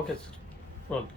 Okay sir. Roll.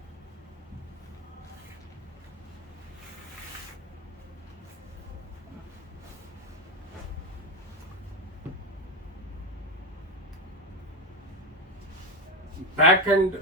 Back and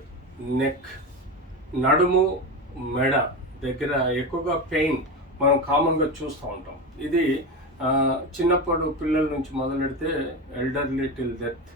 neck, నడుము, మెడ దగ్గర ఎక్కువగా పెయిన్ మనం కామన్గా చూస్తూ ఉంటాం. ఇది చిన్నప్పుడు పిల్లల నుంచి మొదలెడితే ఎల్డర్లీ టిల్ డెత్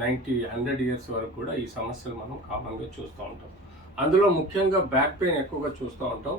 90-100 ఇయర్స్ వరకు కూడా ఈ సమస్యలు మనం కామన్గా చూస్తూ ఉంటాం. అందులో ముఖ్యంగా బ్యాక్ పెయిన్ ఎక్కువగా చూస్తూ ఉంటాం,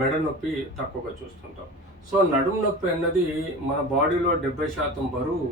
మెడ నొప్పి తక్కువగా చూస్తుంటాం. సో నడుము నొప్పి అన్నది మన బాడీలో 70% బరువు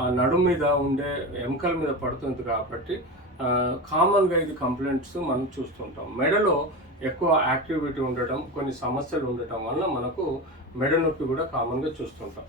ఆ నడుము మీద ఉండే ఎముకల మీద పడుతుంది కాబట్టి కామన్గా ఇది కంప్లైంట్స్ మనం చూస్తుంటాం. మెడలో ఎక్కువ యాక్టివిటీ ఉండటం, కొన్ని సమస్యలు ఉండటం వల్ల మనకు మెడ నొప్పి కూడా కామన్గా చూస్తుంటాం.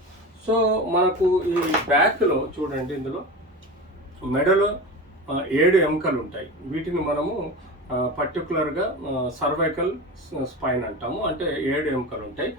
సో మనకు ఈ బ్యాక్లో చూడండి, ఇందులో మెడలో 7 ఎముకలు ఉంటాయి. వీటిని మనము పర్టికులర్గా సర్వైకల్ స్పైన్ అంటాము. అంటే 7 ఎముకలు ఉంటాయి.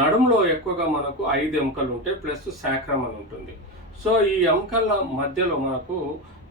నడుములో ఎక్కువగా మనకు 5 ఎముకలు ఉంటాయి, ప్లస్ శాక్రమ్ అని ఉంటుంది. సో ఈ ఎముకల మధ్యలో మనకు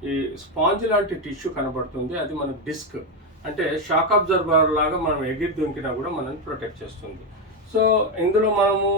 ఈ స్పాంజ్ లాంటి టిష్యూ కనబడుతుంది. అది మనకు డిస్క్, అంటే షాక్ అబ్జర్వర్ లాగా మనం ఎగిరి దుంకినా కూడా మనల్ని ప్రొటెక్ట్ చేస్తుంది. సో ఇందులో మనము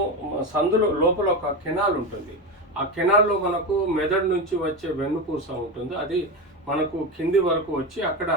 సందులో లోపల ఒక కెనాల్ ఉంటుంది. ఆ కెనాల్లో మనకు మెదడు నుంచి వచ్చే వెన్నుపూస ఉంటుంది. అది మనకు కింది వరకు వచ్చి అక్కడ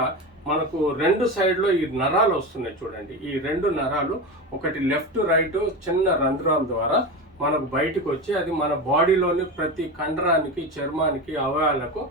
మనకు 2 సైడ్లో ఈ నరాలు వస్తున్నాయి చూడండి. ఈ 2 నరాలు, ఒకటి లెఫ్ట్ రైట్ చిన్న రంధ్రాల ద్వారా మనకు బయటకు వచ్చి అది మన బాడీలోని ప్రతి కండరానికి, చర్మానికి, అవయవాలకు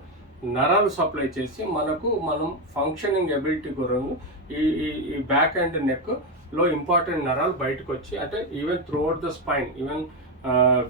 నరాలు సప్లై చేసి మనం ఫంక్షనింగ్ ఎబిలిటీ గురించి ఈ బ్యాక్ అండ్ నెక్లో ఇంపార్టెంట్ నరాలు బయటకు వచ్చి, అంటే even throughout the spine, even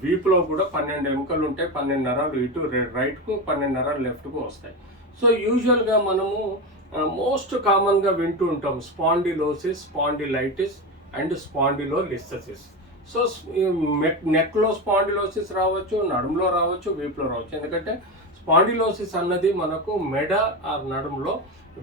వీపులో కూడా 12 ఎముకలు ఉంటాయి, 12 నరాలు ఇటు రైట్కు, 12 నరాలు లెఫ్ట్కు వస్తాయి. సో యూజువల్గా మనము మోస్ట్ కామన్గా వింటూ ఉంటాం spondylosis, spondylitis and spondylolisthesis. So నెక్లో స్పాండిలోసిస్ రావచ్చు, నడుములో రావచ్చు, వీపులో రావచ్చు. ఎందుకంటే స్పాండిలోసిస్ అన్నది మనకు మెడ ఆ నడుములో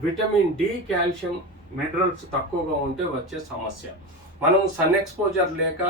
విటమిన్ డి, కాల్షియం, మినరల్స్ తక్కువగా ఉంటే వచ్చే సమస్య. మనం సన్ ఎక్స్పోజర్ లేక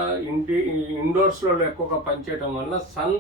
ఇండోర్స్లో ఎక్కువగా పనిచేయడం వల్ల సన్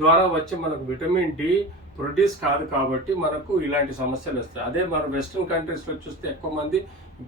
ద్వారా వచ్చే మనకు విటమిన్ డి ప్రొడ్యూస్ కాదు కాబట్టి మనకు ఇలాంటి సమస్యలు వస్తాయి. అదే మన వెస్ట్రన్ కంట్రీస్లో చూస్తే ఎక్కువ మంది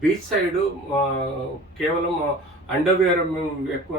బీచ్ సైడ్ కేవలం అండర్వేర్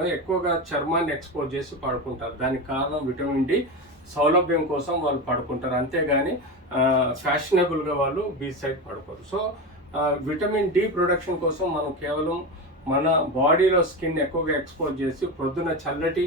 ఎక్కువగా చర్మాన్ని ఎక్స్పోజ్ చేసి పడుకుంటారు. దానికి కారణం విటమిన్ డి సౌలభ్యం కోసం వాళ్ళు పడుకుంటారు, అంతేగాని ఫ్యాషనబుల్గా వాళ్ళు బీచ్ సైడ్ పడుకోరు. సో విటమిన్ డి ప్రొడక్షన్ కోసం మనం కేవలం మన బాడీలో స్కిన్ ఎక్కువగా ఎక్స్పోజ్ చేసి ప్రొద్దున చల్లటి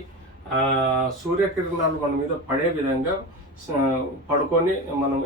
సూర్యకిరణాలు మన మీద పడే విధంగా పడుకొని మనం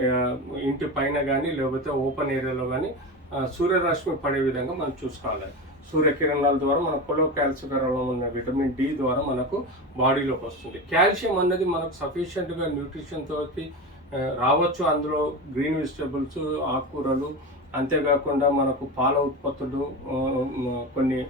ఇంటి పైన కానీ లేకపోతే ఓపెన్ ఏరియాలో కానీ సూర్యరశ్మి పడే విధంగా మనం చూసుకోవాలి. సూర్యకిరణాల ద్వారా మన కొలోకాల్సిఫెరాల్లో ఉన్న విటమిన్ డి ద్వారా మనకు బాడీలోకి వస్తుంది. కాల్షియం అన్నది మనకు సఫిషియెంట్గా న్యూట్రిషన్ తోటి రావచ్చు. అందులో గ్రీన్ వెజిటబుల్స్, ఆకుకూరలు, అంతేకాకుండా మనకు పాల ఉత్పత్తులు, కొన్ని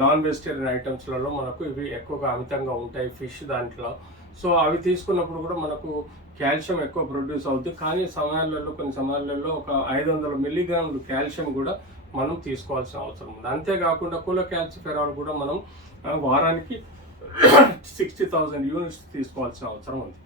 నాన్ వెజిటేరియన్ ఐటమ్స్లలో మనకు ఇవి ఎక్కువగా అమితంగా ఉంటాయి, ఫిష్ దాంట్లో. సో అవి తీసుకున్నప్పుడు కూడా మనకు కాల్షియం ఎక్కువ ప్రొడ్యూస్ అవుతుంది. కానీ కొన్ని సమయాలలో ఒక 500 మిల్లీగ్రాములు కాల్షియం కూడా మనం తీసుకోవాల్సిన అవసరం ఉంది. అంతేకాకుండా కొలోకాల్సిఫెరాల్ కూడా మనం వారానికి 60,000 యూనిట్స్ తీసుకోవాల్సిన అవసరం ఉంది.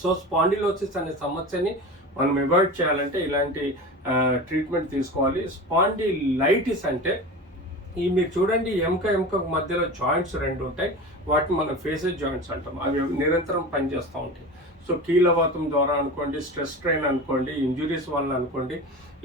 సో స్పాండిలోసిస్ అనే సమస్యని మనం అవాయిడ్ చేయాలంటే ఇలాంటి ట్రీట్మెంట్ తీసుకోవాలి. స్పాండిలైటిస్ అంటే మీరు చూడండి, ఎముక మధ్యలో జాయింట్స్ 2 ఉంటాయి. వాటిని మనం ఫేసెస్ జాయింట్స్ అంటాం. అవి నిరంతరం పనిచేస్తూ ఉంటాయి. సో కీలవాతం ద్వారా అనుకోండి, స్ట్రెస్ స్ట్రెయిన్ అనుకోండి, ఇంజురీస్ వలన అనుకోండి,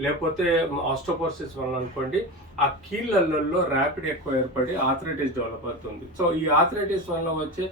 లేకపోతే ఆస్టోపోరోసిస్ వలన అనుకోండి, ఆ కీళ్ళల్లో ర్యాపిడ్ ఎక్కువ ఏర్పడి ఆర్థరైటిస్ డెవలప్ అవుతుంది. సో ఈ ఆర్థరైటిస్ వలన వచ్చే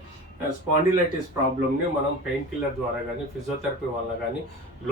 స్పాండిలైటిస్ ప్రాబ్లమ్ని మనం పెయిన్ కిల్లర్ ద్వారా కానీ, ఫిజియోథెరపీ వల్ల కానీ,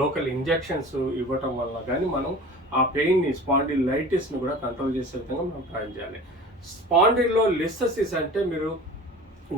లోకల్ ఇంజెక్షన్స్ ఇవ్వటం వల్ల కానీ మనం ఆ పెయిన్ని, స్పాండిలైటిస్ని కూడా కంట్రోల్ చేసే విధంగా మనం ట్రై చేయాలి. స్పాండిలోలిస్థెసిస్ అంటే మీరు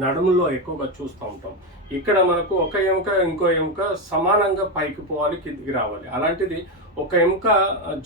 నడుములో ఎక్కువగా చూస్తూ ఉంటాం. ఇక్కడ మనకు ఒక ఎముక ఇంకో ఎముక సమానంగా పైకి పోవాలి, కిందికి రావాలి. అలాంటిది ఒక ఎముక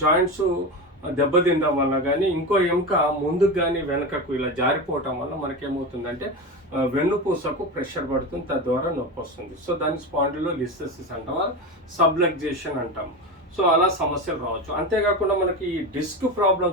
జాయింట్స్ దెబ్బతినడం వల్ల కానీ, ఇంకో ఎముక ముందుకు కానీ వెనకకు ఇలా జారిపోవటం వల్ల మనకేమవుతుందంటే వెన్నుపూసకు ప్రెషర్ పడుతుంది, తద్వారా నొప్పి వస్తుంది. సో దాన్ని స్పాండిలోలిస్థెసిస్ అంటాం, సబ్లక్జేషన్ అంటాం. సో అలా సమస్యలు రావచ్చు. అంతేకాకుండా మనకి ఈ డిస్క్ ప్రాబ్లమ్స్